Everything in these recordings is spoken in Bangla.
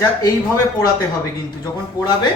যা এইভাবে পোড়াতে হবে, কিন্তু যখন পোড়াবে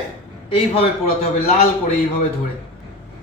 এইভাবে পোড়াতে হবে, লাল করে এইভাবে ধরে।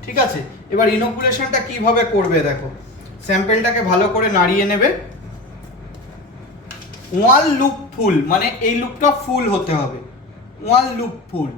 ঠিক আছে, এবার ইনোকুলেশনটা কিভাবে করবে দেখো। স্যাম্পেলটাকে ভালো করে নাড়িয়ে নেবে। ওয়ান লুপ ফুল, মানে এই লুপটা ফুল হতে হবে। ওয়ান লুপ ফুল,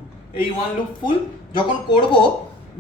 এই ওয়ান লুপ ফুল যখন করব,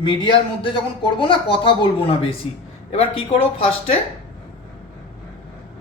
মিডিয়ার মধ্যে যখন করব না, কথা বলবো না বেশি। এবার কি করব, ফার্স্টে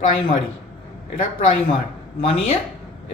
প্রাইমারি, এটা প্রাইমার মানিয়ে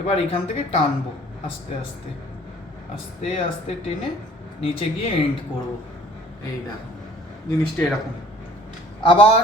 এবার এখান থেকে টানবো আস্তে আস্তে আস্তে আস্তে টেনে নিচে গিয়ে এন্ড করব। এই দেখো জিনিসটা এরকম। আবার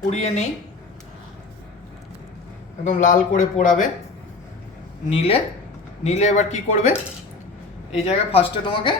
পুড়িয়ে নেই, একদম লাল করে পোড়াবে। নিলে নিলে এবার কি করবে, এই জায়গায় ফার্স্টে তোমাকে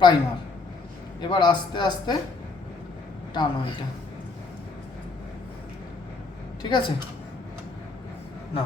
প্রাইমার, এবার আস্তে আস্তে টানো এটা। ঠিক আছে, না